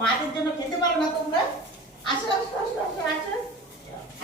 মাদের জন্য খেতে পারো না তোমরা? আসো আসো আসো আসো আসো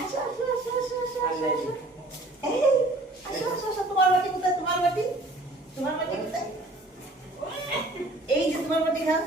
আসো আসো আসো আসো আসো আসো আসো এই আসো আসো আসো তোমার বাটি কোথায়? তোমার বাটি কোথায়? এই যে তোমার বাটি খাও।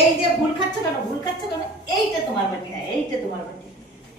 এই যে ভুল খাচ্ছ কেন? এইটা তোমার বাটি। হ্যাঁ এইটা তোমার বাটি।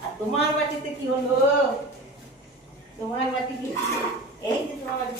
আর তোমার বাটিতে কি হলো? তোমার বাটি কি? এই যে তোমার বাটি